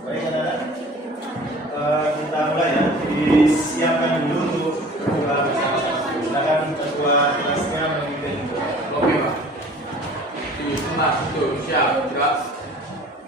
Baik anak-anak, kita mulai ya. Disiapkan dulu untuk berdoa bersama. Silakan ketua kelasnya memimpin doa. Oke Pak. Bismillah, betul, siap, jelas.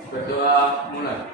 Berdoa mulai.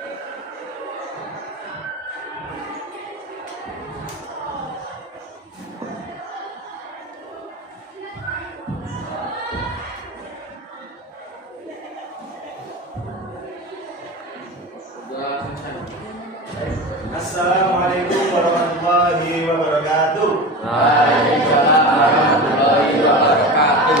Assalamualaikum warahmatullahi wabarakatuh. Waalaikumsalam warahmatullahi wabarakatuh.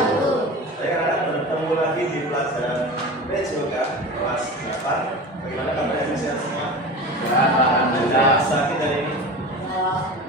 Saya akan bertemu lagi di pelajaran PJOK kelas 8. Bagaimana kabarnya, sehat semua? Alhamdulillah. Sakit hari ini?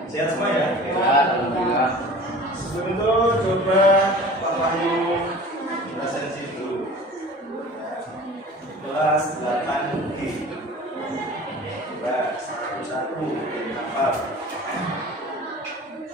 Sehat semua ya? Alhamdulillah. Sebelum itu coba Pak Wahyu kita sensi dulu. Kelas 8G. Coba satu-satu hafal.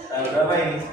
Tanggal berapa ini?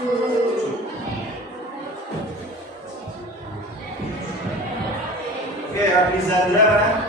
7. Oke, Abizandra mana?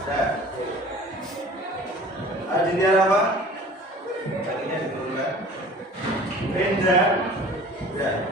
Sudah. Aditya apa? Tadinya diturunkan. Rendra. Sudah.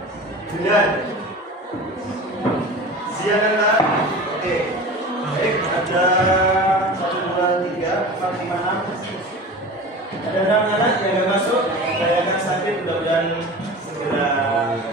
Bulan. Ziananta. Oke. Baik, ada 1, 2, 3, 4, 5, 6. Ada 6 anak yang nggak masuk. Rayakan sakit, mudah-mudahan segera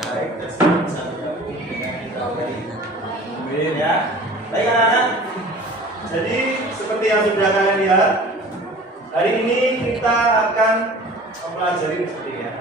baik dan bisa bergabung dengan kita kembali. Amin ya. Baik anak-anak. Jadi seperti yang sudah kalian lihat, hari ini kita akan mempelajari seperti ini ya,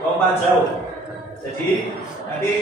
lompat jauh. Jadi nanti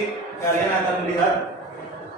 kalian akan melihat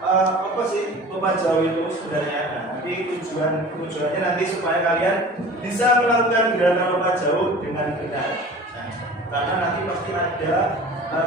apa sih lompat jauh itu sebenarnya. Nah, nanti tujuannya nanti supaya kalian bisa melakukan gerakan lompat jauh dengan benar. Nah, karena nanti pasti ada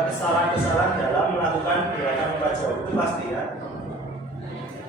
kesalahan-kesalahan dalam melakukan gerakan lompat jauh itu pasti ya.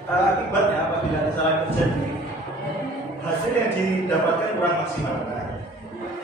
Akibatnya apabila kesalahan terjadi, hasil yang didapatkan kurang maksimal. Nah,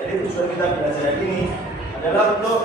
jadi tujuan kita belajar ini adalah untuk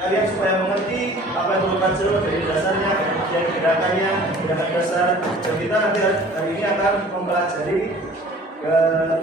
kalian supaya mengerti apa itu lompat jauh dari dasarnya, kemudian gerakannya, gerakan dasar. Dan kita nanti hari ini akan mempelajari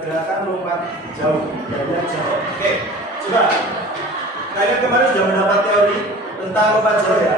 gerakan lompat jauh, jarak jauh. Oke, coba kalian kemarin sudah mendapat teori tentang lompat jauh ya.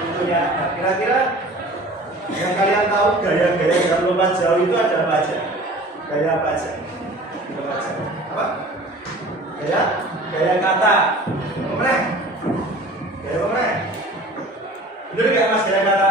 Tentunya. Nah, kira-kira yang kalian tahu gaya-gaya dalam lompat jauh itu ada apa aja? Gaya apa aja? Apa? Gaya kata. Mana? Gaya apa mana? Bener nggak mas gaya kata?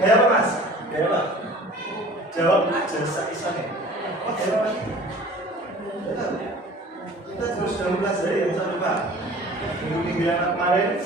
Gaya apa mas? Gaya apa? Jawab aja istilahnya. Apa gaya apa? Kita terus dalam pelajari yang satu pak. Minggu yang kemarin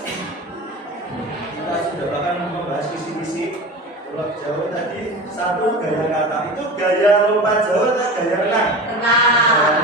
kita sudah bahkan membahas kisi-kisi lompat jauh tadi. Satu gaya kata itu gaya lompat jauh atau gaya renang? Renang.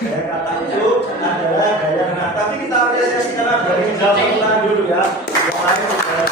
Gaya kata itu adalah gaya renang. Tapi kita apresiasi karena dari jawab dulu ya. Kemarin sudah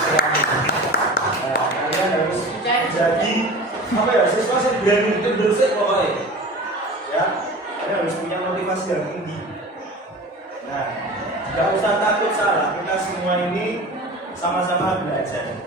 kalian harus jadi apa ya? Siswa yang terus pokoknya. Ya, kalian harus punya motivasi yang tinggi. Nah, tidak usah takut salah, kita semua ini sama-sama belajar.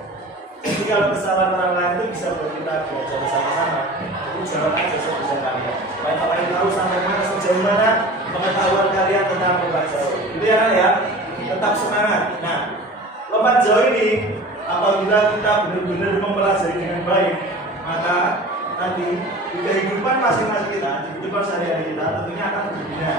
Jadi kalau kesalahan orang lain itu bisa buat kita belajar bersama-sama. Jadi jawab aja sebisa kalian. Supaya kalian tahu sampai mana sejauh mana pengetahuan kalian tentang lompat jauh. Itu ya, tetap semangat. Nah, lompat jauh ini apabila kita benar-benar mempelajari dengan baik, maka nanti di kehidupan masing-masing kita, di kehidupan sehari-hari kita tentunya akan berguna.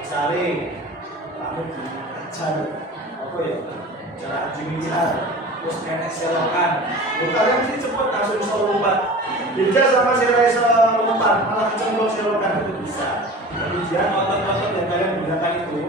Saling kamu diajar apa ya, cara miliar terus nenek selokan kalian mesti cepat langsung bisa lompat. Beda sama saya lompat malah kecemplung selokan itu bisa. Kemudian otot-otot yang kalian gunakan itu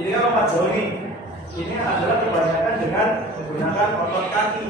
ini kan lompat jauh ini adalah kebanyakan dengan menggunakan otot kaki.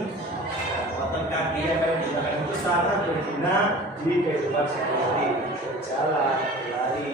Otot kaki yang kalian gunakan itu sangat berguna di kehidupan sehari-hari, berjalan, berlari,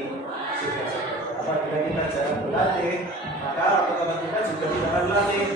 apabila kita jarang berlatih, maka otot-otot kita juga tidak akan berlatih.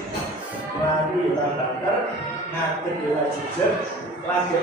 Maju dalam banter, ngatur bola jejak, lagi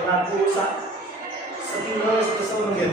stimulus mungkin.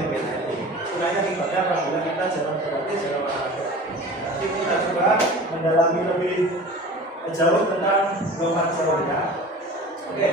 Sebenarnya akibatnya apabila kita jarang berlatih, jarang olahraga. Nanti kita coba mendalami lebih jauh tentang lompat jauh ya. Oke,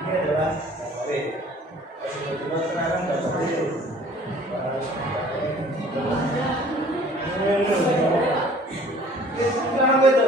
ini adalah oke. Coba sekarang gambar itu. Kenapa itu?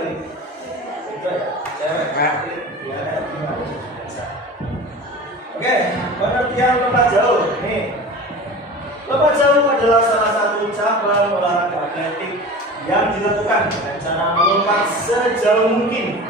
Itu ya, cewek. Oke, pengertian lompat jauh. Nih, lompat jauh adalah salah satu cabang olahraga atletik yang dilakukan dengan cara melompat sejauh mungkin.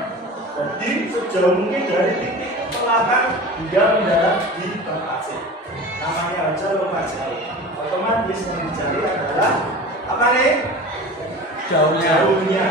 Jadi sejauh mungkin dari titik pelakang hingga mendarat di tempat asing. Namanya aja lompat jauh. Otomatis yang dicari adalah apa nih? Jauhnya.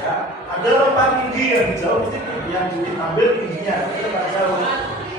Ya, ada lompat tinggi yang jauh sedikit yang diambil tingginya, itu lompat jauh.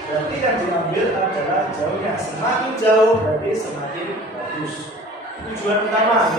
Berarti yang diambil adalah jauhnya. Semakin jauh berarti semakin bagus. Tujuan utama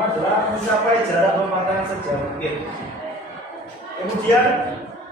adalah mencapai jarak lompatan sejauh mungkin. Kemudian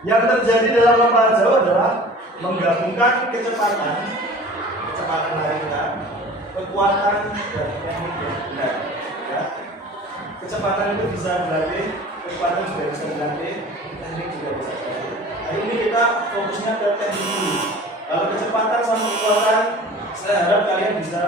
yang terjadi dalam lompat jauh adalah menggabungkan kecepatan lari kita, kekuatan dan teknik yang benar. Ya. Kecepatan itu bisa berlatih, kekuatan juga bisa berlatih, teknik juga bisa berlatih. Hari ini kita fokusnya ke teknik dulu. Kalau kecepatan sama kekuatan, saya harap kalian bisa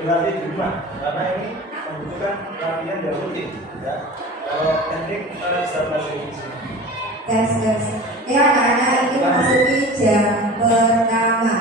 berlatih di rumah karena ini membutuhkan latihan yang rutin. Ya. Kalau teknik kita bisa berlatih di sini. Tes. Ya, anak-anak ini memasuki jam pertama.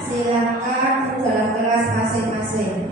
Silakan dalam kelas masing-masing.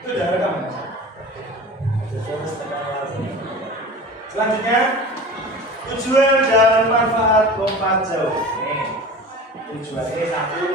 Itu udah rekam. Selanjutnya, tujuan dan manfaat lompat jauh. Nih, tujuannya satu,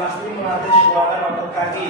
pasti melatih kekuatan otot kaki.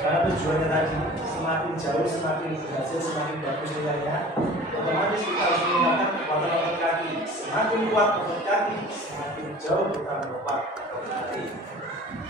Karena tujuannya tadi semakin jauh semakin berhasil, semakin bagus nilainya. Otomatis kita harus menggunakan kekuatan otot kaki. Semakin kuat otot kaki, semakin jauh kita melompat atau lari.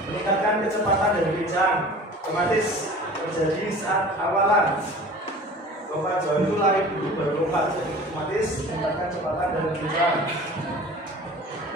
Meningkatkan kecepatan dan kencang. Otomatis terjadi saat awalan. Lompat jauh itu lari dulu baru lompat. Jadi otomatis meningkatkan kecepatan dan kencang.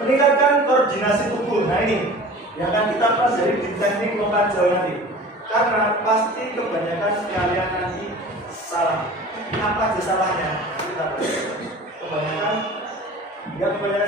Meningkatkan koordinasi tubuh. Nah ini yang akan kita pelajari di teknik lompat jauh nanti. Karena pasti kebanyakan kalian nanti salah. Apa aja salahnya? Kita pelajari. Kebanyakan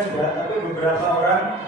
juga, tapi beberapa orang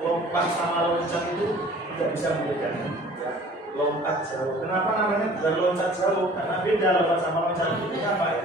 lompat sama loncat itu tidak bisa membedakan. Ya, lompat jauh. Kenapa namanya bukan loncat jauh? Karena beda lompat sama loncat itu apa ya?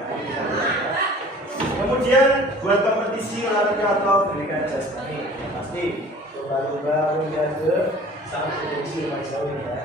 Kemudian buat kompetisi olahraga atau pendidikan jasmani pasti lomba-lomba olimpiade sangat berfungsi lompat jauh ini ya.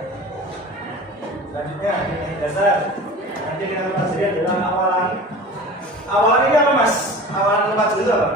Selanjutnya ini dasar. Nanti kita pelajari adalah awalan. Awalan ini apa mas? Awalan lompat jauh itu apa?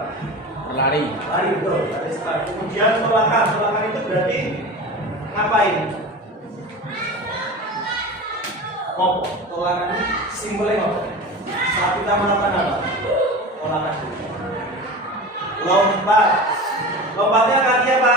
Berlari. Lari betul. Lari start. Kemudian tolakan. Tolakan itu berarti ngapain? Ngopo. Tolakan itu simbolnya ngopo. Saat kita melakukan apa? Tolakan. Lompat. Lompatnya kaki apa?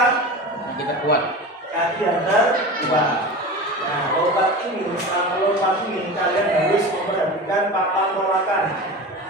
Kita kuat. Kaki yang terkuat. Nah, lompat ini, selama lompat ini kalian harus memperhatikan papan tolakan.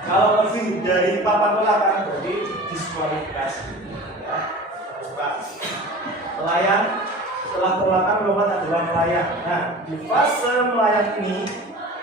Kalau lebih dari papan tolakan berarti diskualifikasi. Ya, harus pas. Melayang, setelah tolakan lompat adalah melayang. Nah, di fase melayang ini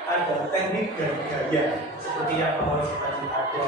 ada teknik dan gaya. Seperti yang harus tadi ada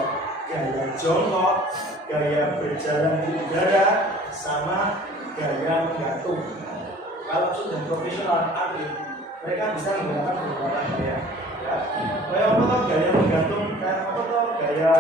gaya jongkok, gaya berjalan di udara, sama gaya menggantung. Kalau sudah profesional atlet, mereka bisa menggunakan beberapa gaya. Ya, kayak apa tuh gaya menggantung, kayak apa tuh gaya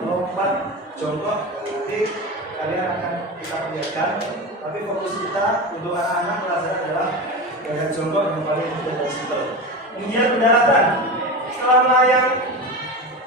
lompat jongkok. Nanti kalian akan kita perlihatkan. Tapi fokus kita untuk anak-anak pelajar adalah gaya jongkok yang paling mudah dan simpel. Kemudian pendaratan. Setelah melayang,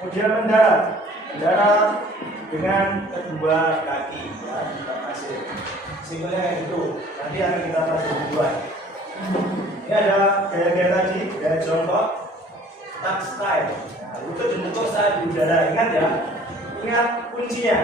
kemudian mendarat dengan kedua kaki. Ya, kita kasih. Simpelnya kayak gitu. Nanti akan kita pelajari berdua. Ini ada gaya-gaya tadi, gaya jongkok, tuck style. Nah, lutut ditekuk saat di udara. Ingat ya, ingat kuncinya.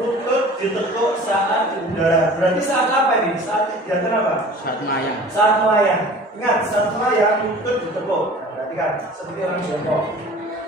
Lutut ditekuk saat di udara. Berarti saat apa ini? Saat kegiatan apa? Saat melayang. Saat melayang. Ingat, saat melayang lutut ditekuk. Nah, berarti kan seperti orang jongkok.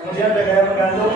Kemudian ada gaya menggantung,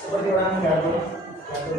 seperti orang menggantung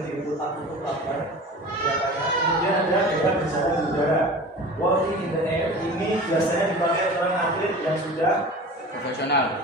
di lutut atau lapar. Kemudian ada gaya berjalan di udara, walking in the air. Ini biasanya dipakai orang atlet yang sudah Profesional.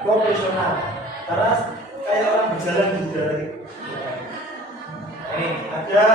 karena kayak orang berjalan di udara gitu. Ini ada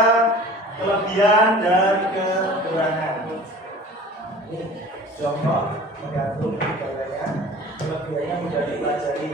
kelebihan dan kekurangan. Ini contoh menggantung gambarnya. Kelebihannya mudah dipelajari,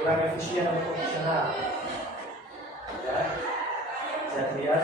kurang efisien atau fungsional. Ya, bisa dilihat.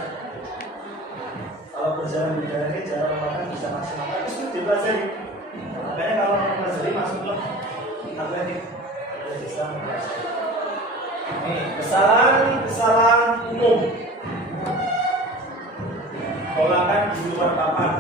Kalau berjalan di udara ini jarak makan bisa maksimal, tapi sudah dipelajari. Makanya kalau mempelajari masuklah atletik bisa mempelajari. Ini kesalahan umum. Polakan di luar papan.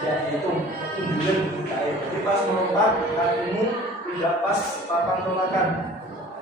Ya hitung ketunjukan kita. Jadi pas melompat kakimu tidak pas papan polakan.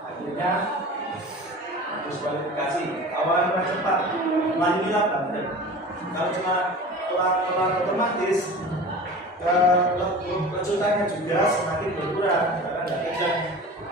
Akhirnya diskualifikasi. Awalan kurang cepat, lari lambat. Kalau cuma pelan-pelan otomatis kejutannya juga semakin berkurang karena nggak kejar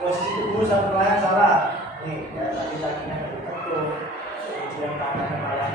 posisi tubuh sama nelayan salah. Nih kayak tadi kakinya nggak ditentu, kemudian tangannya malah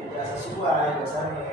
tidak sesuai biasanya.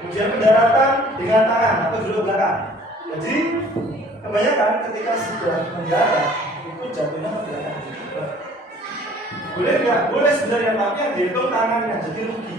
Kemudian pendaratan dengan tangan atau duduk belakang. Jadi kebanyakan ketika sudah mendarat itu jatuhnya ke belakang. Boleh nggak? Boleh sebenarnya, tapi yang dihitung tangannya jadi rugi.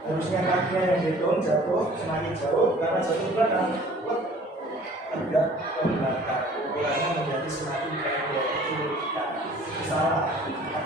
Harusnya kakinya yang dihitung jatuh semakin jauh karena jatuh ke belakang. Tidak ke belakang. Ukurannya menjadi semakin pendek. Itu salah.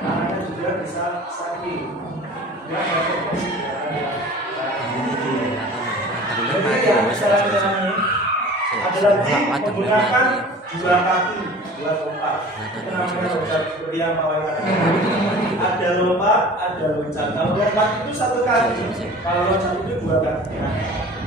Tangannya juga bisa sakit. Dia jatuh posisi ada lagi menggunakan dua kaki, dua lompat. Itu namanya lompat seperti yang pawai katakan. Ada lompat, ada loncat. Kalau lompat itu satu kaki, kalau loncat itu dua kaki.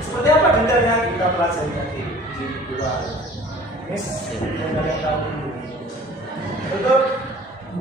Seperti apa detailnya kita pelajari nanti di dua. Ini yang tahu dulu. Untuk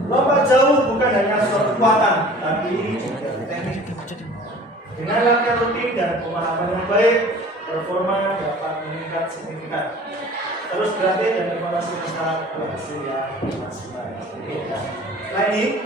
lompat jauh bukan hanya suatu kekuatan, tapi juga teknik. Dengan latihan rutin dan pemahaman yang baik, performa dapat meningkat signifikan. Terus berlatih dan evaluasi besar berhasil yang maksimal. Setelah ini,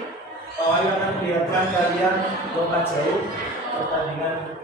Pak Wahyu akan melihatkan kalian lompat jauh pertandingan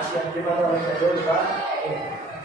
Asian Games atau Olimpiade Pak.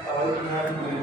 Pak Wahyu tinggal dulu.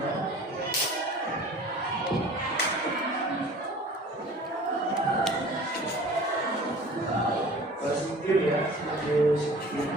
Bersikir ya, bersikir.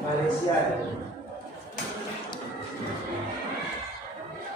Malaysia ya.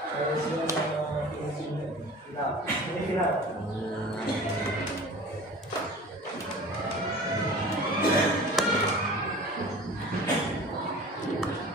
Malaysia sama Filipina. Final. Ini final.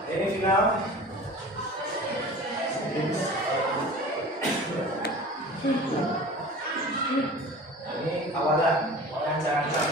Ini final. Ini awalan, mengancang-ancang.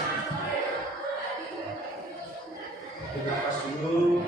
Nafas dulu.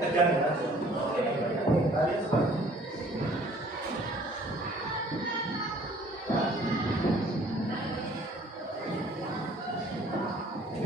Tegang ya. Tadi coba.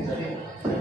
Jadi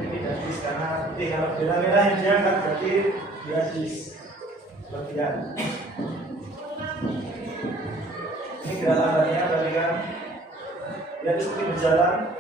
tidak dis karena kalau merah yang diangkat berarti dia dis. Bagian. Ini gerakannya berarti kan dia seperti berjalan,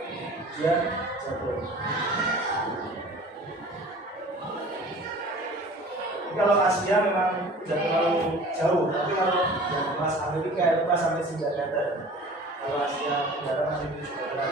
dia jatuh. Kalau Asia memang tidak terlalu jauh, tapi kalau yang Mas Amerika itu pas sampai 9 meter. Kalau Asia Tenggara masih 7 meter.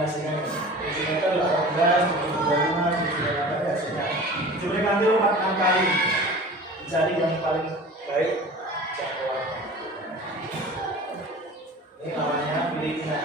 Hasilnya 7 meter, 18, 25, 28 hasilnya. Cuma nanti lompat 6 kali, dicari yang paling baik jangkauannya. Ini lawannya Filipina.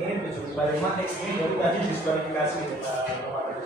Ini 75 X ini baru tadi diskualifikasi kita kemarin.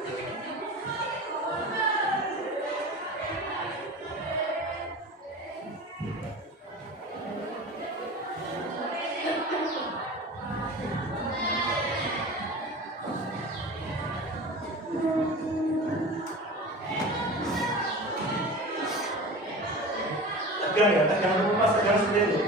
Tegang ya, tegang lepas, tegang seperti itu.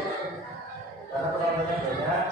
Karena penontonnya banyak.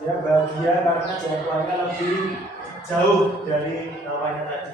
Dia bahagia karena jangkauannya lebih jauh dari lawannya tadi.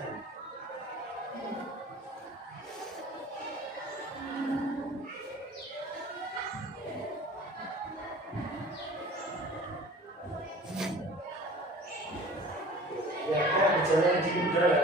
Ya, kita berjalan di udara.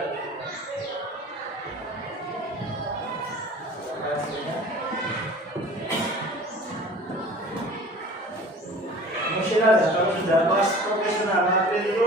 Emosional ya, kalau sudah pas profesional atlet itu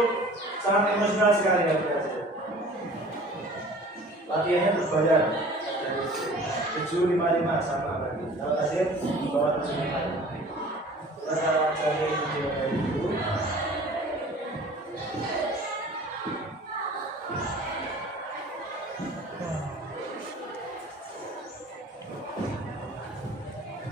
sangat emosional sekali ya berarti. Latihannya berbayar dari 755 sama berarti. Kalau atlet di bawah 755. Kita cari video dari itu.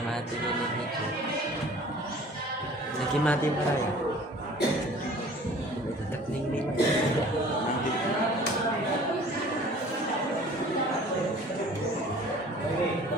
mati ini lagi mati parah ya. Teknik ini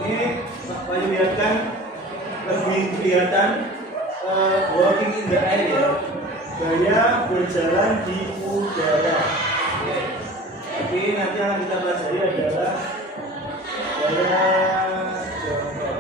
ini Bayu lihatkan lebih kelihatan walking in the air ya, gaya berjalan di udara. Tapi nanti yang kita pelajari adalah gaya jongkok.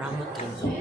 rambut tinggi.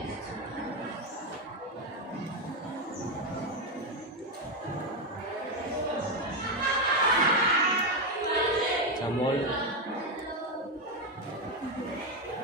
Jamol.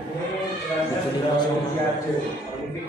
Ini sudah Olimpiade, Olimpik.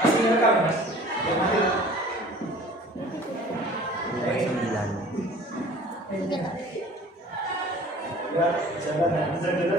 Masih rekam mas? Ya mati. Ya, jalan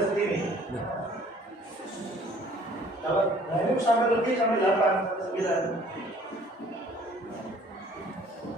seperti ini. Kalau nah ini sampai lebih sampai 8 sampai 9.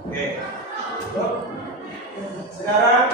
Oke. Sekarang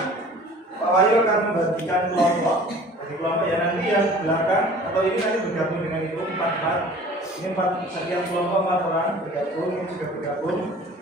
Pak Wahyu akan membagikan kelompok. Bagi kelompok ya nanti yang belakang atau ini nanti bergabung dengan itu 4. Ini 4 sekian kelompok 4 orang bergabung, ini juga bergabung.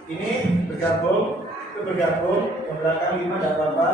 Ini bergabung, itu bergabung, yang belakang 5 tidak apa-apa.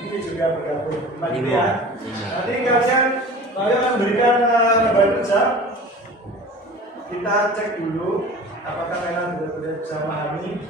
Ini juga bergabung 5 ya. Nanti kalian akan berikan lembar kerja. Kita cek dulu apakah kalian benar-benar bisa memahami.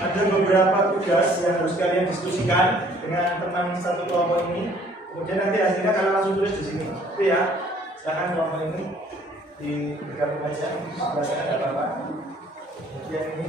Ada beberapa tugas yang harus kalian diskusikan dengan teman satu kelompok ini. Kemudian nanti hasilnya kalian langsung tulis di sini. Oke ya, silakan kelompok ini bergabung aja. Bahasa ada apa-apa. Kemudian ini.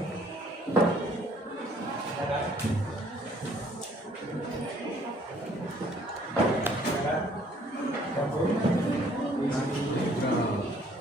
Silakan.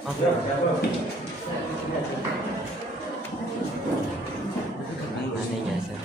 Oke. Anehnya sih.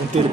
Mungkin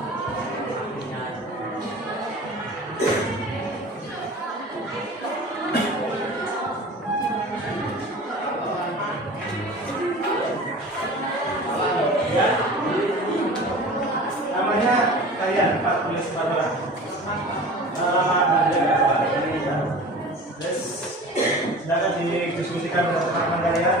silakan didiskusikan dengan teman-teman kalian.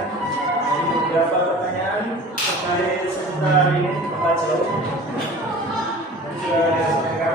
Jadi beberapa pertanyaan terkait seputar ini Bapak jawab. Dan sudah disampaikan.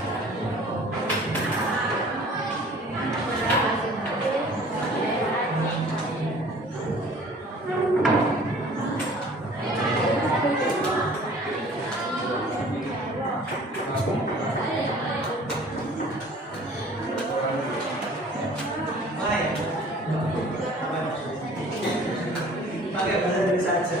Pakai bahasa Indonesia saja.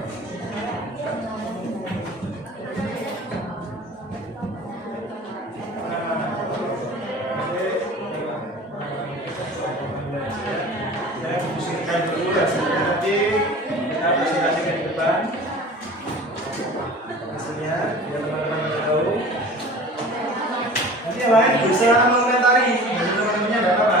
Yang lain bisa mengomentari, teman-temannya ada apa?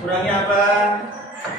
Kurangnya apa?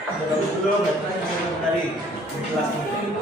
Sudah bagus belum? Mengomentari di kelas ini.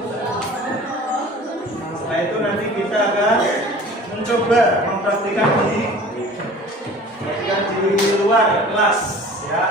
Setelah itu nanti kita akan mencoba mempraktikkan di luar kelas, ya.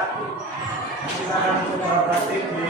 Kita akan mencoba praktik di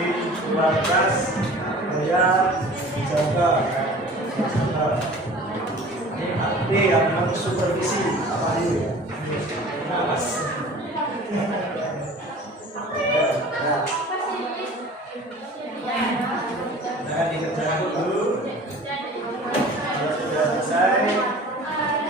luar kelas, saya jaga. Ini yang harus supervisi apa ini? Napas. Nah, dikerjakan dulu. Kalau sudah selesai,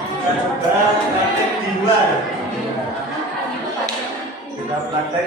kita coba praktek di luar. Kita praktek.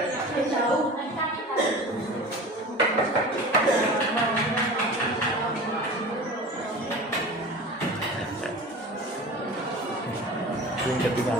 Yang ketiga.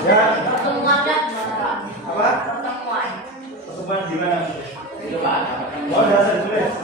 Ya. Apa? Pertemuan di mana? Oh, udah saya tulis.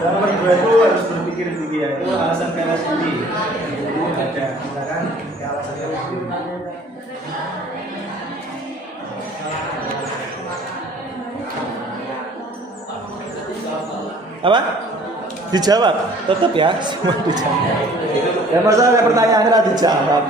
Dalam berdua itu harus berpikir tinggi ya. Itu alasan kelas ini. Jadi ada misalkan alasan kelas ini. Apa? Dijawab, tetap ya, semua dijawab. Ya masalah pertanyaannya lah dijawab.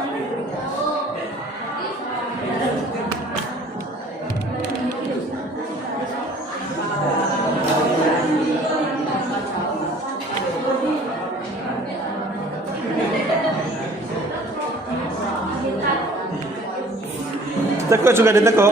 Tekuk juga ditekuk.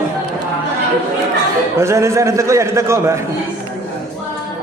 Bahasa Indonesia ditekuk ya ditekuk, Mbak.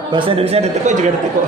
Bahasa Indonesia ditekuk juga ditekuk.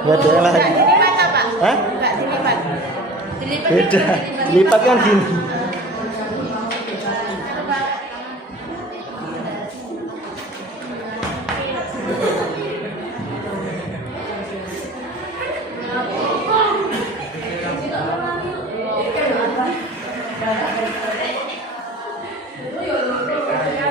Enggak ada yang lain. Dilipat apa? Hah? Enggak dilipat. Dilipat. Beda. Lipat kan gini.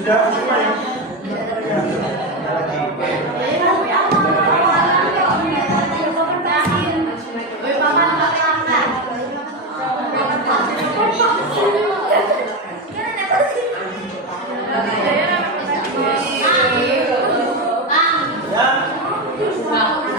Sudah semua ya?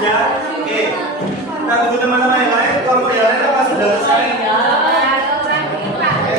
Ya, oke. Kita tunggu teman-teman yang lain. Kelompok yang lain apa sudah selesai?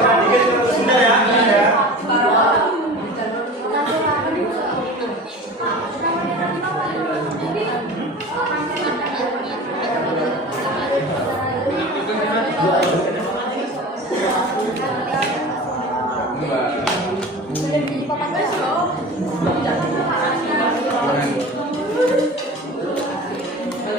Dikit sudah ya, ya.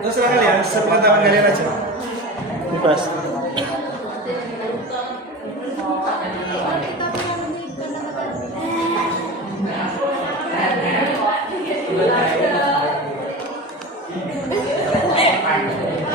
Terserah kalian, sepengetahuan kalian aja. Bebas.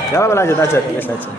Gak apa-apa, lanjut aja, tulis aja.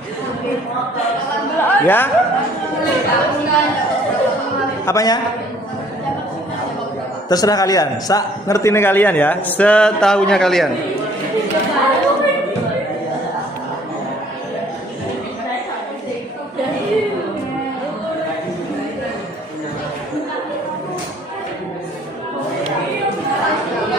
Ya? Apanya? Terserah kalian. Ngerti nih kalian ya, setahunya kalian.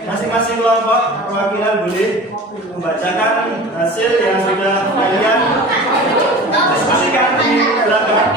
Masing-masing kelompok perwakilan boleh membacakan hasil yang sudah kalian diskusikan di belakang.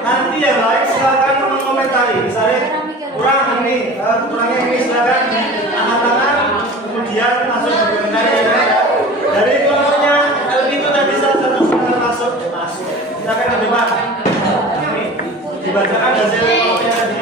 Nanti yang lain silakan mengomentari. Misalnya kurang ini, kurangnya ini silakan angkat tangan, kemudian masuk ke komentari. Dari kelompoknya itu tadi satu masuk. Silakan ke depan. Ini dibacakan hasil kelompoknya tadi.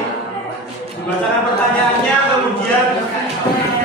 Dibacakan pertanyaannya, kemudian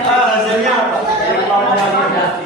hasilnya apa? Dari kelompok kalian tadi.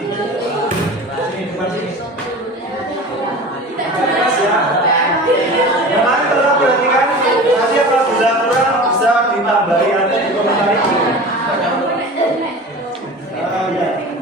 Yang lain tolong perhatikan. Nanti apabila kurang bisa ditambahi atau dikomentari.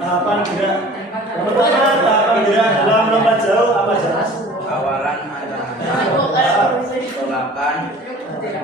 Tahapan gerak. Yang pertama, tahapan gerak dalam lompat jauh apa jelas? Awalan ada tolakan,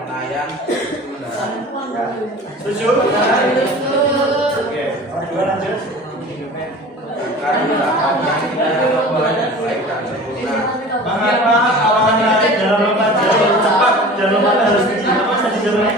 layang, Setuju? Oke, dua lanjut. Mengapa awalan naik dalam lompat jauh cepat dan lompatnya harus tinggi? Apa tadi jawabannya?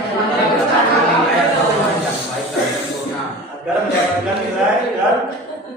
Agar mendapatkan nilai dan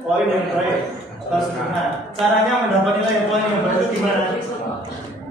poin yang baik atau sempurna. Caranya mendapat nilai yang poin yang baik itu gimana?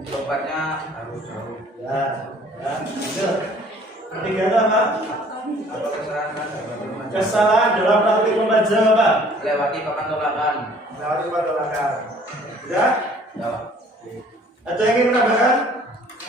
lompatnya harus jauh. Ya, lanjut. Ketiga itu apa? Apa Kesalahan dalam praktik lompat jauh apa? Lewati papan tolakan. Lewati papan tolakan. Sudah? Jawab. Ada yang ingin menambahkan?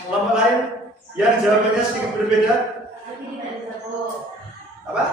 Kelompok lain yang jawabannya sedikit berbeda. Apa?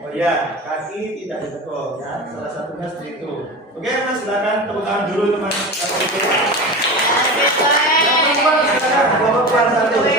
Oh iya, kaki tidak ditekuk ya. Salah satunya seperti itu. Oke, Mas silakan tepuk tangan dulu teman. Kelompok pelan satu ya,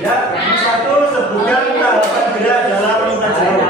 yang satu sebutkan tahapan gerak dalam lompat jauh.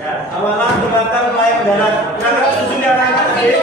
Ya, awalan belakang mulai mendarat. Gerakan susunnya anak tadi.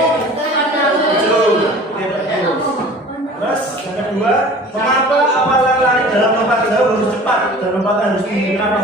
Terus yang kedua, mengapa awalan lari dalam lompat jauh harus cepat dan lompatan harus tinggi? Kenapa?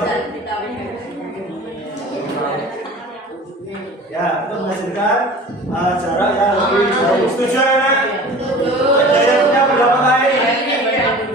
Ya, untuk menghasilkan jarak yang lebih jauh. Setuju anak? Ada yang punya pendapat lain?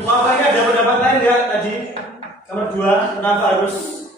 Makanya ada pendapat lain ya tadi. Nomor 2, kenapa harus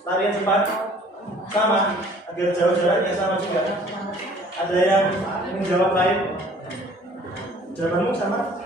larian cepat? Sama, agar jauh jaraknya sama juga. Ada yang menjawab lain? Jawabanmu sama?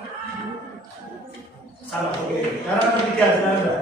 Sama, oke. Sekarang nomor 3, silakan Mbak.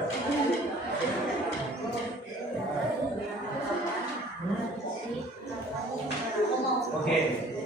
Oke,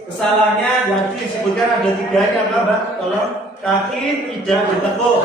kesalahannya yang disebutkan ada 3 nya apa Mbak? Tolong, kaki tidak ditekuk,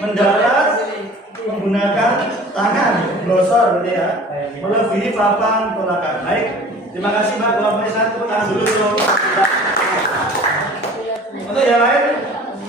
mendarat menggunakan tangan, glosor gitu ya, melebihi papan tolakan. Baik, terima kasih Mbak. Kelompok 1 tangan dulu. Untuk yang lain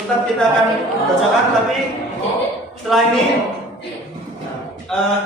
tetap kita akan bacakan, tapi setelah ini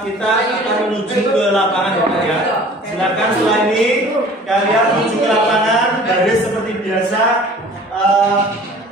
kita akan menuju ke lapangan ya. Silakan setelah ini kalian menuju ke lapangan, baris seperti biasa,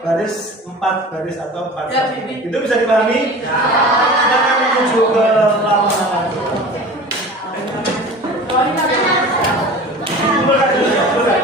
baris 4 baris atau 4 baris. Itu bisa dipahami? Silakan menuju ke lapangan. Kumpulkan dulu ya, kumpulkan.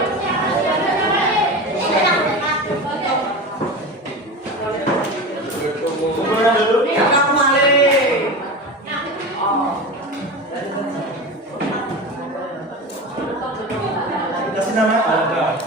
Kumpulkan dulu. Kasih nama Alga.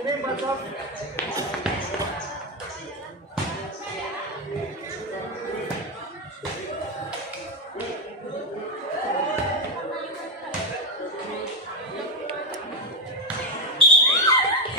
Ini masuk.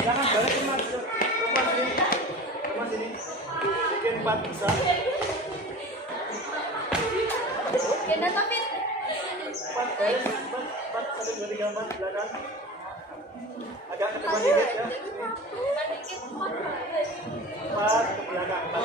Jangan balik ke mas ini. Bikin 4 bisa. Kena tapi 4 guys, 4 1 2 3 4 belakang. Agak ke depan dikit ya. 4 ke belakang, 4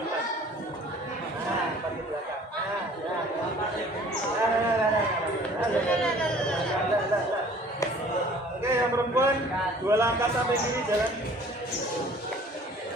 lupa. Nah, 4 ke belakang. Oke, yang perempuan 2 langkah sampai sini jalan.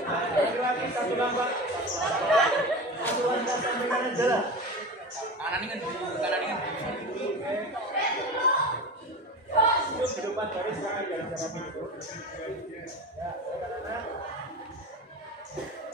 Lagi 1 langkah. 1 langkah sampai kanan jalan. Kanan ini kan. Itu di depan baris jangan jalan-jalan itu. Ya, karena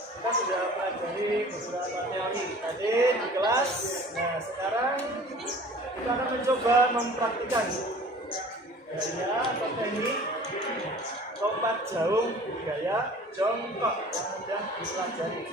kita sudah pelajari beberapa teori tadi di kelas. Nah, sekarang kita akan mencoba mempraktikkan gaya atau teknik lompat jauh gaya jongkok yang sudah dipelajari.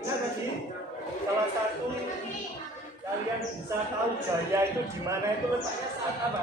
Ingat tadi salah satu kalian bisa tahu gaya itu di mana itu letaknya saat apa?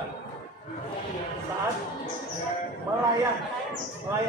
Saat melayang.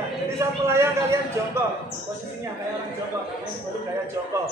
Jadi saat melayang kalian jongkok, posisinya kayak orang jongkok, kalian baru gaya jongkok.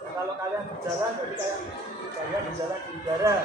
Nah, kalau kalian berjalan berarti kayak gaya berjalan di udara.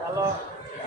Kalau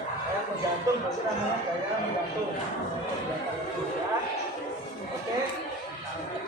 kayak menggantung berarti namanya gaya menggantung. Ya. Oke.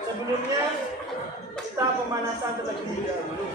Sebelumnya kita pemanasan terlebih dahulu.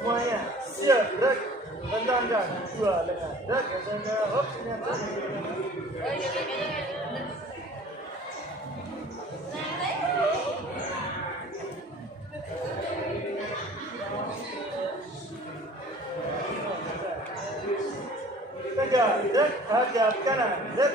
Semuanya siap, gerak, bentangkan 2 lengan, gerak, bentangkan, hop, sini atas. Tegak, gerak, hadap kanan, gerak,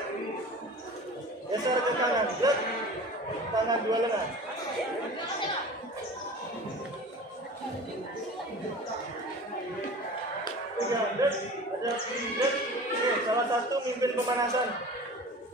geser ke kanan, gerak, tangan 2 lengan. Tegak, Salah satu mimpin pemanasan.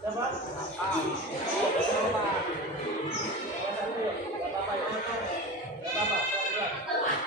Siapa?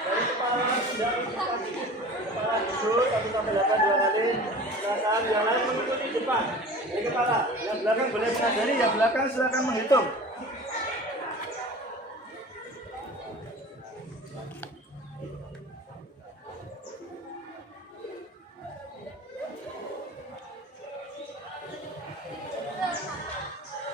Dari kepala sudah kepala duduk 1 sampai 8 2 kali. Silakan yang lain mengikuti depan. Dari kepala, yang belakang boleh mengajari, yang belakang silakan menghitung.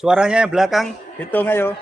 Suaranya yang belakang, hitung ayo.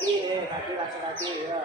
Kaki langsung kaki ya.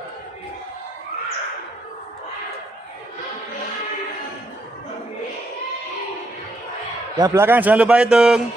Yang belakang jangan lupa hitung.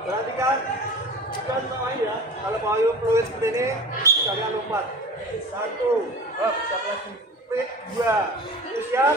Perhatikan, bukan main ya. Kalau payung fluid seperti ini, kalian lompat. 1, hop, siap lagi. 2, siap,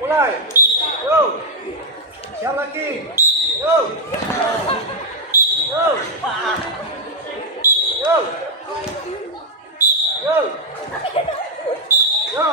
mulai. Yo, siap lagi. Yo, yo, yo, yo, yo.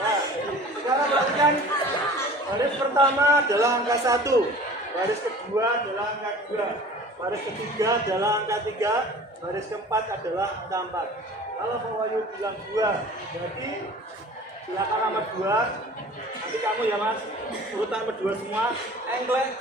Nah, sekarang perhatikan. Baris pertama adalah angka 1. Baris kedua adalah angka 2, baris ketiga adalah angka 3, baris keempat adalah angka 4. Kalau Pak Wahyu bilang 2, jadi silakan nomor 2. Nanti kamu ya Mas, urutan kedua semua. Engklek,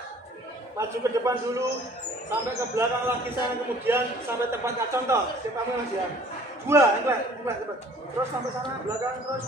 maju ke depan dulu, sampai ke belakang lagi sana, kemudian sampai tempat contoh. Siap kamu Mas ya. 2, engklek, terus sampai sana belakang terus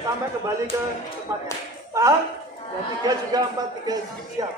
sampai kembali ke tempatnya. Paham? Yang 3 juga 4, 3 siap.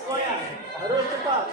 Semuanya harus cepat.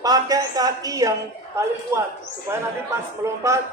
Pakai kaki yang paling kuat supaya nanti pas melompat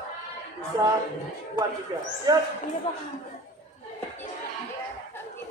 bisa kuat juga. Siap?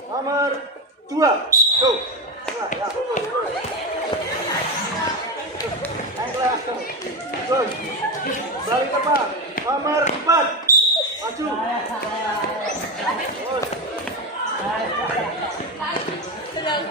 Nomor 2. Go. Nah, ya, Good. Balik depan. Nomor 4. Maju. Terus.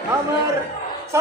Nomor 1.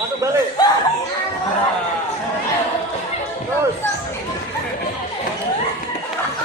Masuk balik. Terus.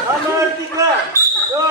Nomor 3. Go.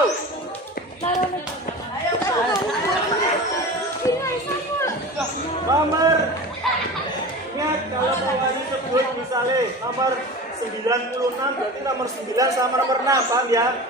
Nomor, ingat kalau tadi sebut misalnya nomor 96 berarti nomor 9 sama nomor 6, paham ya?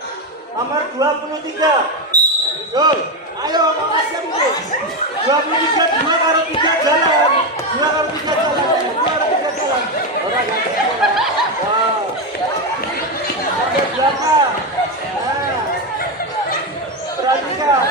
Nomor 23. Go. Ayo, mau siap itu. 23, 2 kali 3 jalan. 2 kali 3 jalan. 2 kali 3 jalan. Orang ganti bola. Wow. Sampai belakang. Nah. Perhatikan,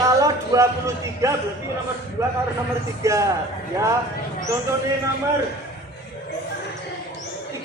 kalau 23 berarti nomor 2 kali nomor 3. Ya. Contohnya nomor 13.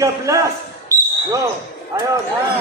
Go. Ayo, nah.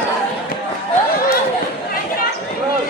Terus.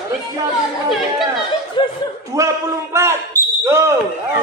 Harus siap semuanya. 24. Go. Ayo.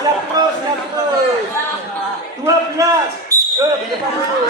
Siap terus. 12. Go, di depan dulu.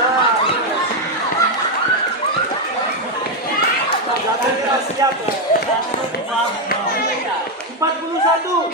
Jangan kita siap. satu.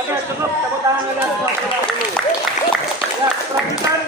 Oke, cukup. Tepuk tangan dulu. Ya, perhatikan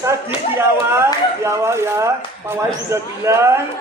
tadi di awal ya, Pak Wahid sudah bilang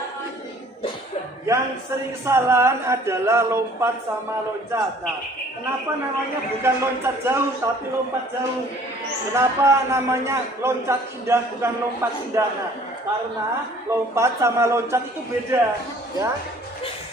yang sering salah adalah lompat sama loncat. Nah, kenapa namanya bukan loncat jauh tapi lompat jauh? Kenapa namanya loncat indah bukan lompat indah? Nah, karena lompat sama loncat itu beda, ya.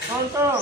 Contoh.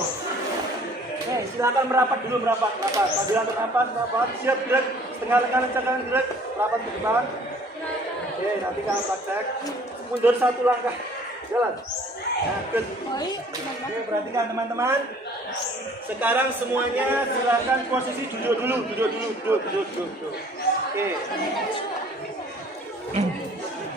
Oke, silakan merapat dulu, merapat. Sambil merapat, siap gerak, setengah lengan gerak, merapat ke depan. Oke, nanti kamu praktek. Mundur satu langkah, jalan. Nah, oke, perhatikan teman-teman. Sekarang semuanya silakan posisi duduk dulu. Oke.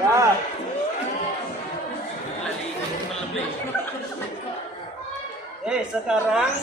Ya. Sekarang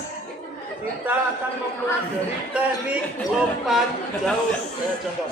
kita akan mempelajari teknik lompat jauh. Contoh.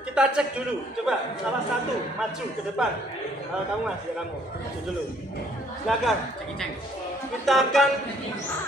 Kita cek dulu. Coba salah satu maju ke depan. Kamu mas, ya kamu. Maju dulu. Silakan. Kita akan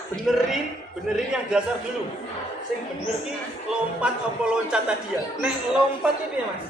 benerin yang dasar dulu. Sing bener ki lompat apa loncat tadi ya. Nek lompat itu ya mas.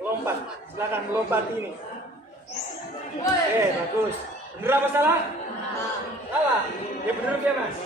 Lompat. Silakan melompat ini. Bagus. Bener apa salah? Salah. Ya bener dia mas.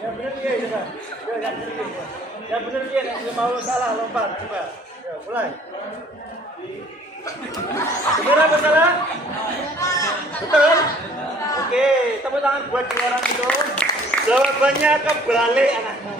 Ya bener dia coba. Ya bener dia. Kalau mau salah lompat coba. Ya mulai. Bener apa salah? Betul. Oke, tepuk tangan buat dua orang itu. Jawabannya kebalik anaknya.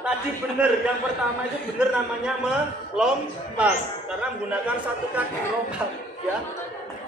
Tadi benar, yang pertama itu benar namanya melompat karena menggunakan satu kaki lompat, ya.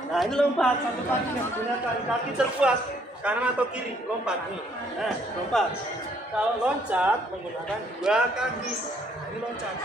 Nah ini lompat satu kaki yang menggunakan kaki terkuat kanan atau kiri lompat nih. Nah lompat. Kalau loncat menggunakan dua kaki, ini loncat.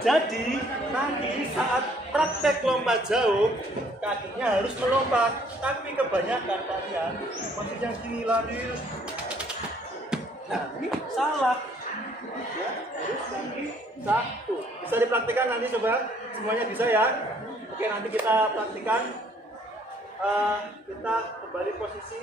Jadi nanti saat praktek lompat jauh kakinya harus melompat, tapi kebanyakan kalian masih yang gini lari. Nah, ini salah. Ya, harus kaki satu. Bisa dipraktikkan nanti coba. Semuanya bisa ya. Oke, nanti kita praktikkan. Kita kembali posisi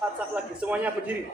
saf lagi. Semuanya berdiri.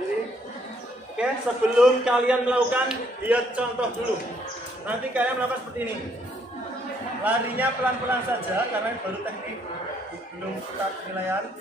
Berdiri. Oke, sebelum kalian melakukan, lihat contoh dulu. Nanti kalian melakukan seperti ini. Larinya pelan-pelan saja karena baru teknik. Belum start penilaian.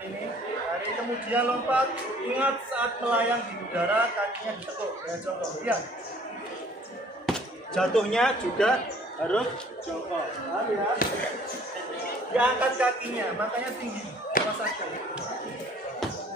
Ini hari kemudian lompat, ingat saat melayang di udara kakinya ditekuk ya jongkok, lihat jatuhnya juga harus jongkok, lihat diangkat kakinya makanya tinggi rasakan.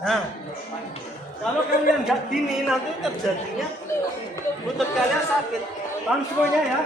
Nah kalau kalian nggak gini nanti terjadinya lutut kalian sakit. Paham semuanya ya?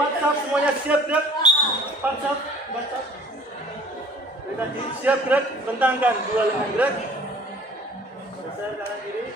WhatsApp semuanya siap gerak, WhatsApp. Tadi siap gerak, bentangkan dua lengan gerak. Geser kanan kiri.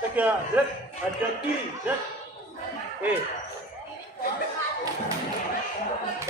Tegak gerak, ada kiri gerak. Oke.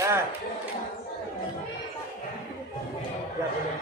Nah. Ya boleh.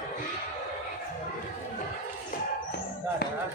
Nah.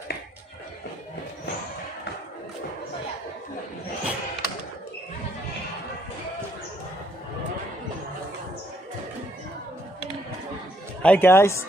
Hi guys.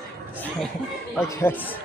Hi guys.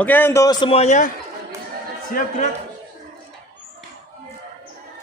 Oke, untuk semuanya siap gerak.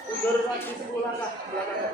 Mundur lagi 10 langkah belakang.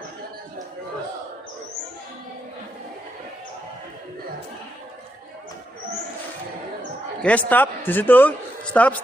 Oke, stop di situ. Stop.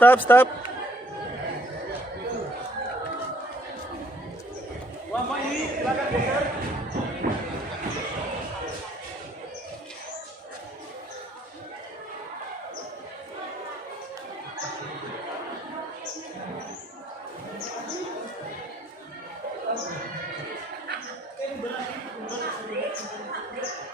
Lama ini silakan geser.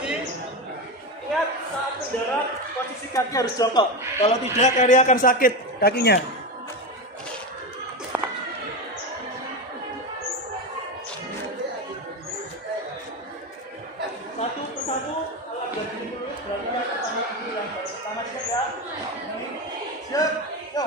lagi. Ingat saat mendarat posisi kaki harus jongkok. Kalau tidak kalian akan sakit kakinya. Satu persatu alat berdiri dulu. Berarti pertama dulu yang pertama siap ya. Siap. Yo.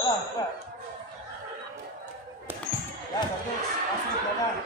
Jalan, Pak. Ya, bagus. Masuk ke belakang.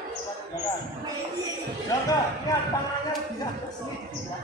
Jaga, ingat tangannya lebih ke sini ya.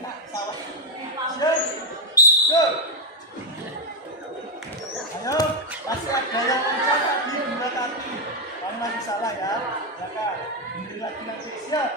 Enak, salah. Siap. Siap. Ayo, masih ada yang loncat tadi berat hati. Kamu masih salah ya. Jaga. Beri lagi nanti. Siap.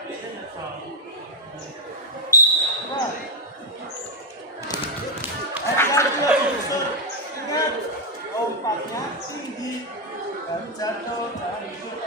Coba. Ingat, lompatnya tinggi dan jatuh, jangan duduk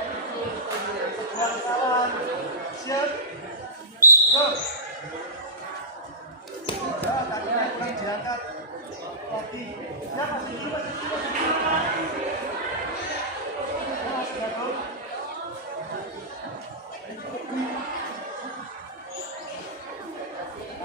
sebuah kawan. Siap. Go. Ya, kakinya kurang diangkat lagi. Ya, masih dulu, masih dulu. Ya, masih jatuh.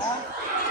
Nah,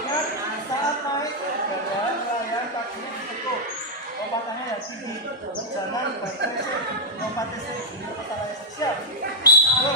ingat saat naik jalan kakinya ditekuk, lompatannya yang tinggi, jangan baik-baik lompatnya sendiri, lompatannya siap. Go.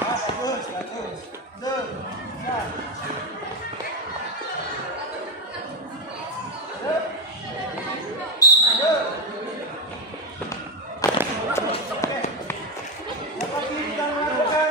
Ah, bagus, bagus. Go. Nah. Go. Go. Oke. Yang lagi kita melakukan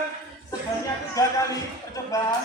sebanyak 3 kali percobaan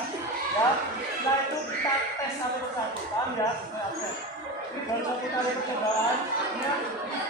ya. Setelah itu kita tes satu persatu, paham ya? Ini baru 1 kali percobaan, ini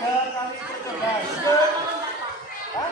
3 kali percobaan. Hah?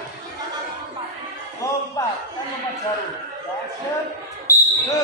Lompat, kan lompat jauh. Ya, siap. Go.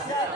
Siap.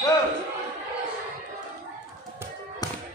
Go.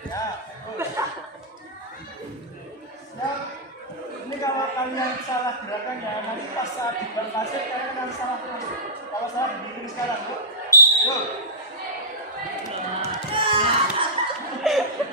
Ya, siap. Ini kalau kalian salah gerakan ya, nanti pas saat di ban pasir kalian akan salah terus. Kalau salah begini sekarang, yuk. Go.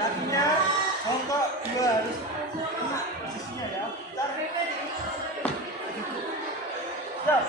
Kakinya bongkok 2 harus posisinya ya. Tarik. Siap.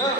Go.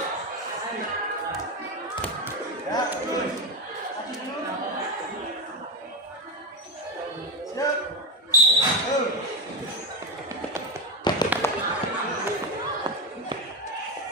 Ya, terus. Kaki dulu. Siap. Go.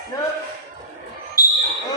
Siap. Go.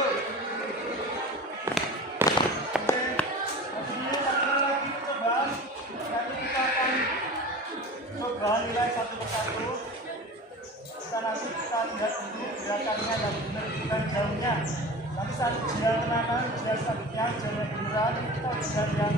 Oke. Masih dulu lagi percobaan. Nanti kita akan coba nilai satu persatu. Nanti kita lihat dulu gerakannya yang benar bukan jauhnya. Nanti saat ujian kenakan, ujian selanjutnya, ujian beneran, kita ujian yang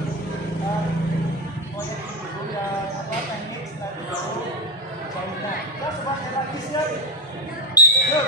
proyek dulu yang teknik, tadi dulu jauhnya. Kita semuanya lagi siap. Go.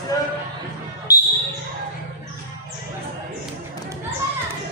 Siap.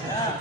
Nah,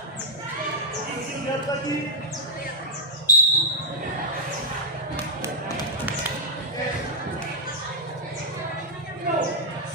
ini lihat lagi.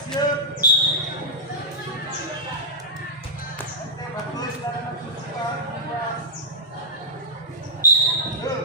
Siap. Oke, bagus. Sekarang maju cepat. Go.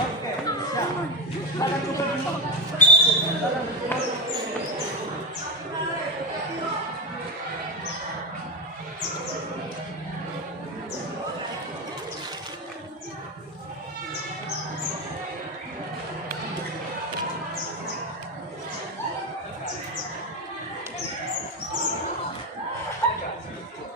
Oke, siap. Tangan coba dulu. Tangan coba.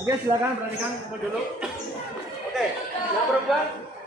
Oke, silakan perhatikan dulu. Oke, yang perempuan,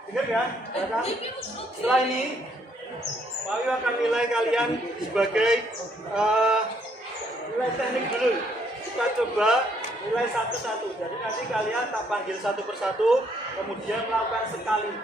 dengar ya, silakan. Setelah ini, Pak akan nilai kalian sebagai nilai teknik dulu. Kita coba nilai satu-satu. Jadi nanti kalian tak panggil satu persatu, kemudian melakukan sekali.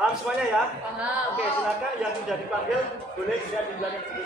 Paham semuanya ya? Paham. Oke, silakan yang sudah dipanggil boleh dilihat di belakang dulu.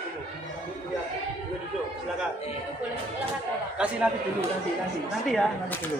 Lihat, dulu duduk, silakan. Itu boleh olahraga, Pak. Kasih nanti dulu, nanti ya, nanti dulu.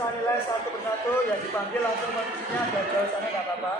Kita nilai satu persatu, yang dipanggil langsung posisinya agak jauh sana nggak apa-apa.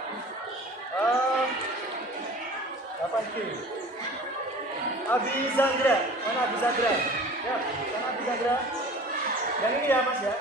8Q. Abi Zandra, mana Abi Zandra? Ya, mana Abi Zandra? Yang ini ya Mas ya.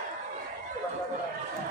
Depan kamera.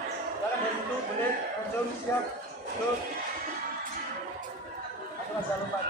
Sekarang dari situ boleh langsung siap untuk langsung lompat.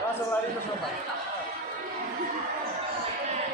Langsung lari terus lompat.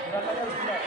Gerakannya harus benar.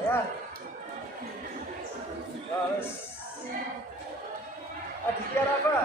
Ya. Terus. Aditya apa?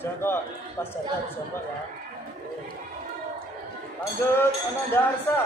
Jaga, pas jaga dicoba ya. Lanjut, Ananda Arsa.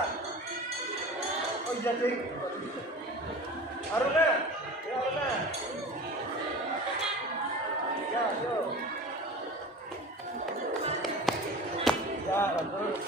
Oh iya ding. Aruna, ya Aruna. Ya, yuk. Ya, lanjut.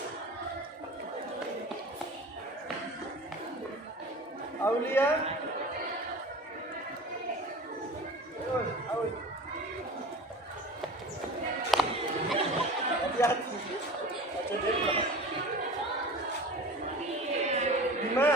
Aulia. Terus, Aul. Hati-hati. Aja dia. Bima.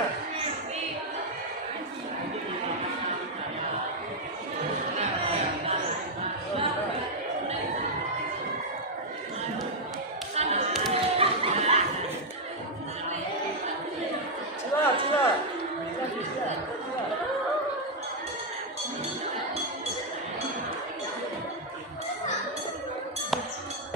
Cila.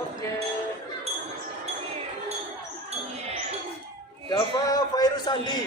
Oke. Dava Virus Sandi.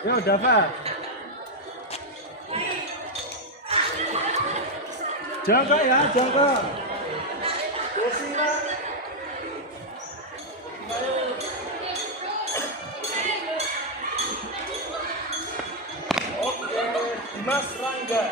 Yo Dava. Jaga ya, jaga. Desina. Oke, Dimas Rangga.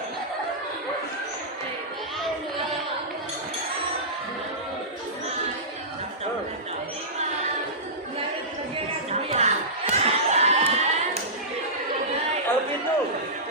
Kalau gitu,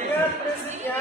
ingat prinsipnya,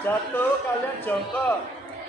jatuh kalian jongkok.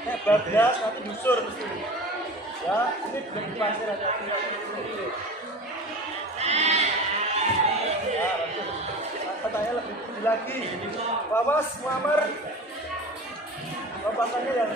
Nek bablas nanti busur mesti. Ya, ini belum dipasir ada tinggal. Ya, lanjut. Katanya lebih tinggi lagi. Bawas, Muammar. Lompatannya yang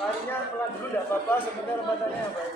larinya pelan dulu tidak apa-apa, sebentar lompatannya yang baik.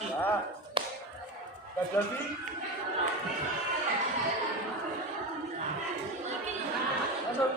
Ya. Lagi lagi. Masuk.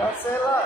Marcela.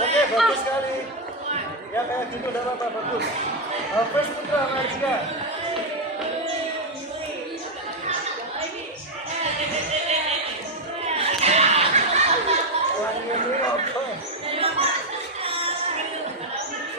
Oke, bagus sekali. Ya kayak gitu udah apa bagus. Hafiz Putra Marjika.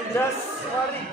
Indras Wari.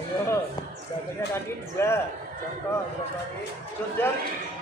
Ayo, jatuhnya kaki 2. Contoh, Indras Wari. Surjan,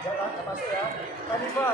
jangan masuk ya. Kanifa.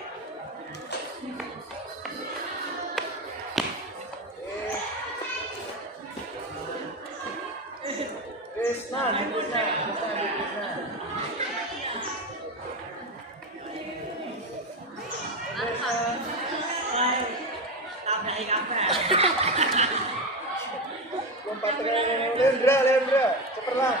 Lompat Lendra, ceperlang.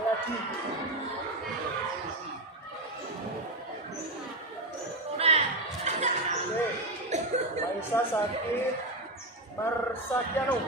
Lagi. Oke. Maisa sakit. Marsakiano.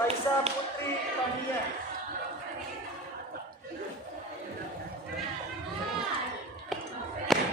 Raisa Putri Tania.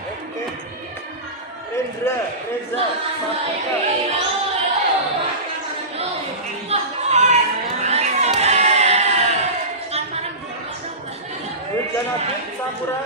Oke. Rendra, Reza, Saputra. Wirjanati, Sapura.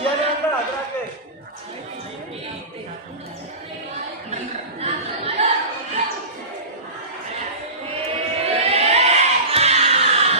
Diana Anda, terakhir.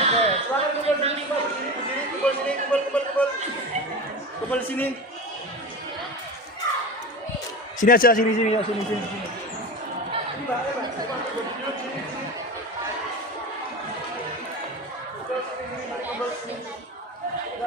Oke, silakan kumpul sini, kumpul sini, kumpul sini. Sini aja, sini.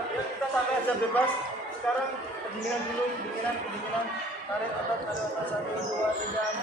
Kita sampai aja bebas. Sekarang pendinginan dulu, pendinginan. Tarik otot, 1, 2, 3,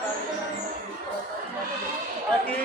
4, 5, 6, 7, 8, 9. Lagi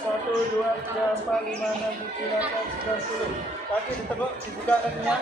1, 2, 3, 4, 5, 6, 7, 8, 9, 10. Kaki diteguk, dibuka kakinya.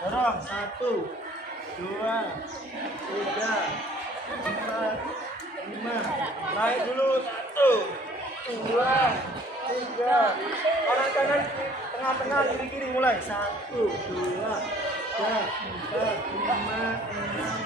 Dorong 1, 2, 3, 4, 5. Naik dulu 1, 2, 3. Kanan, tengah, kiri mulai 1, 2, 3, 4, 5, 6,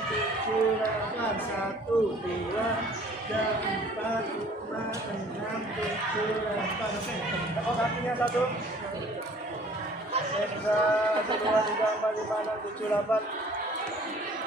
7, 8. 1, 2, 3, 4, 5, 6, 7, 8. Oke, tekuk kakinya 1. 1, 2, 3, 4, 5, 6, 7, 8.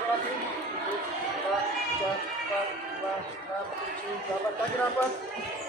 Lagi 2, 3, 4, 5, 6, 7, 8. Kaki rapat.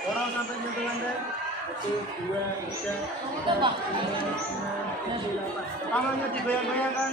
Dorong sampai nyentuh lantai. 1, 2, 3, 4, 5, 6, 7, 8. Tangannya digoyang-goyangkan.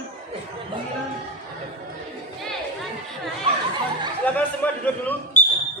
Silakan semua duduk dulu.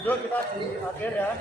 Duduk, kita di akhir ya.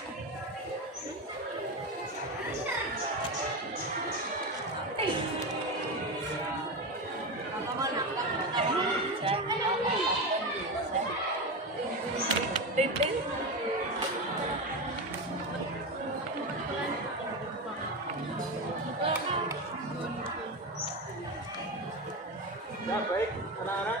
Ya baik anak-anak,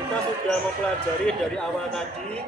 kita sudah mempelajari dari awal tadi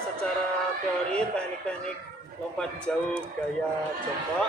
secara teori teknik-teknik lompat jauh gaya jongkok.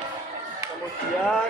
Kemudian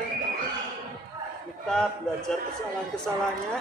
kita belajar kesalahan-kesalahannya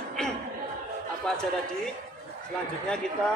apa aja tadi. Selanjutnya kita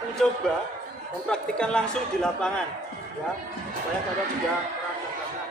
mencoba mempraktikkan langsung di lapangan ya, supaya kalian juga merasakan.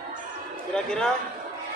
Kira-kira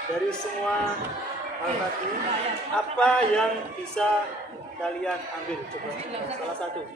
dari semua hal tadi apa yang bisa kalian ambil? Coba salah satu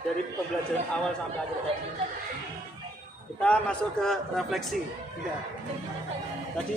dari pembelajaran awal sampai akhir tadi. Kita masuk ke refleksi. Tadi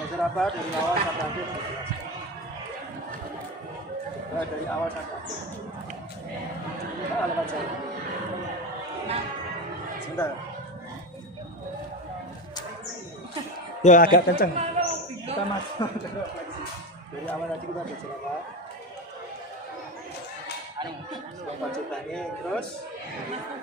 belajar apa dari awal sampai akhir? Dari awal sampai akhir. Kita lihat aja. Sebentar. Yo agak kenceng. Kita masuk ke refleksi. Dari awal tadi kita belajar apa? Lompat ceritanya, terus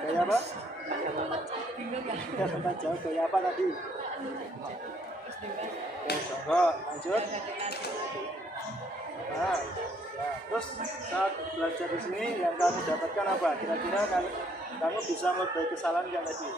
gaya apa? Gaya lompat jauh, gaya apa tadi? Gaya jongkok, lanjut. Nah, ya. Terus saat belajar di sini yang kamu dapatkan apa? Kira-kira kamu bisa memperbaiki kesalahan yang tadi?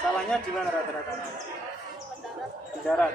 Salahnya di mana rata-rata? Mendarat.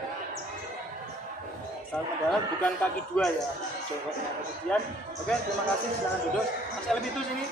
Salah mendarat bukan kaki dua ya, jongkoknya. Kemudian, oke, terima kasih. Silakan duduk. Mas Elif itu sini.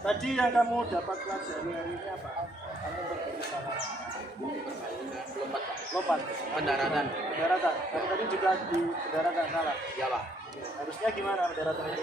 Tadi yang kamu dapat pelajari hari ini apa? Kamu berdiri sana. Lompat. Pendaratan. Pendaratan. Kamu tadi juga di pendaratan salah. Iya Pak. Harusnya gimana pendaratan itu?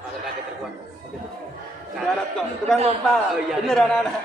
Agak kaget terkuat. Mendarat kok, itu kan lompat. Oh, iya. Bener anak-anak.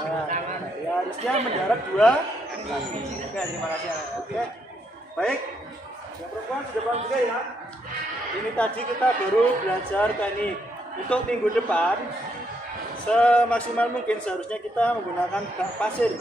Nah, ya harusnya mendarat 2 kali. Oke, terima kasih anak. Oke, baik. Yang perempuan sudah paham juga ya. Ini tadi kita baru belajar teknik. Untuk minggu depan, semaksimal mungkin seharusnya kita menggunakan bak pasir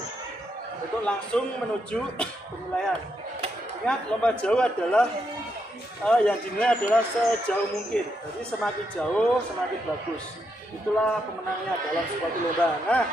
untuk langsung menuju penilaian. Ingat, lompat jauh adalah yang dinilai adalah sejauh mungkin. Jadi semakin jauh semakin bagus. Itulah pemenangnya dalam suatu lomba. Nah,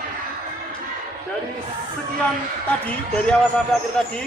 dari sekian tadi, dari awal sampai akhir tadi,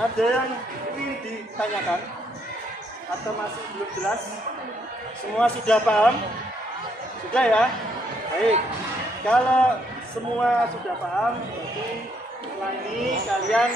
ada yang ingin ditanyakan atau masih belum jelas? Semua sudah paham? Sudah ya? Baik. Kalau semua sudah paham, berarti setelah ini kalian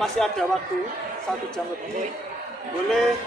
masih ada waktu 1 jam lebih. Boleh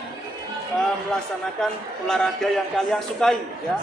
melaksanakan olahraga yang kalian sukai ya.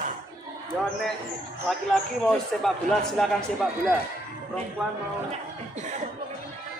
Ya nek laki-laki mau sepak bola silakan sepak bola. Perempuan mau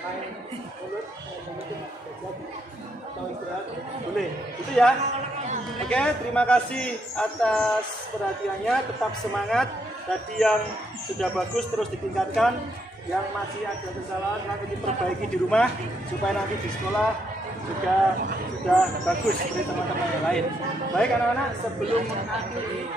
main mulut atau istirahat boleh. Itu ya. Oke, terima kasih atas perhatiannya. Tetap semangat. Tadi yang sudah bagus terus ditingkatkan. Yang masih ada kesalahan nanti diperbaiki di rumah supaya nanti di sekolah juga sudah bagus seperti teman-teman yang lain. Baik anak-anak, sebelum mengakhiri,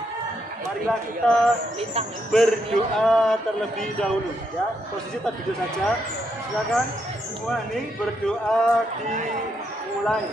marilah kita berdoa terlebih dahulu ya. Posisi tertidur saja. Silakan semua ini berdoa dimulai.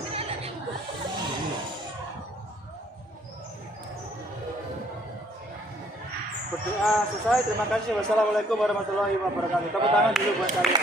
Berdoa selesai. Terima kasih. Wassalamualaikum warahmatullahi wabarakatuh. Tepuk tangan dulu buat kalian.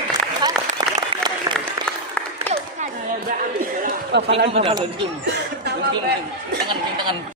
Bapak lagi. Tangan.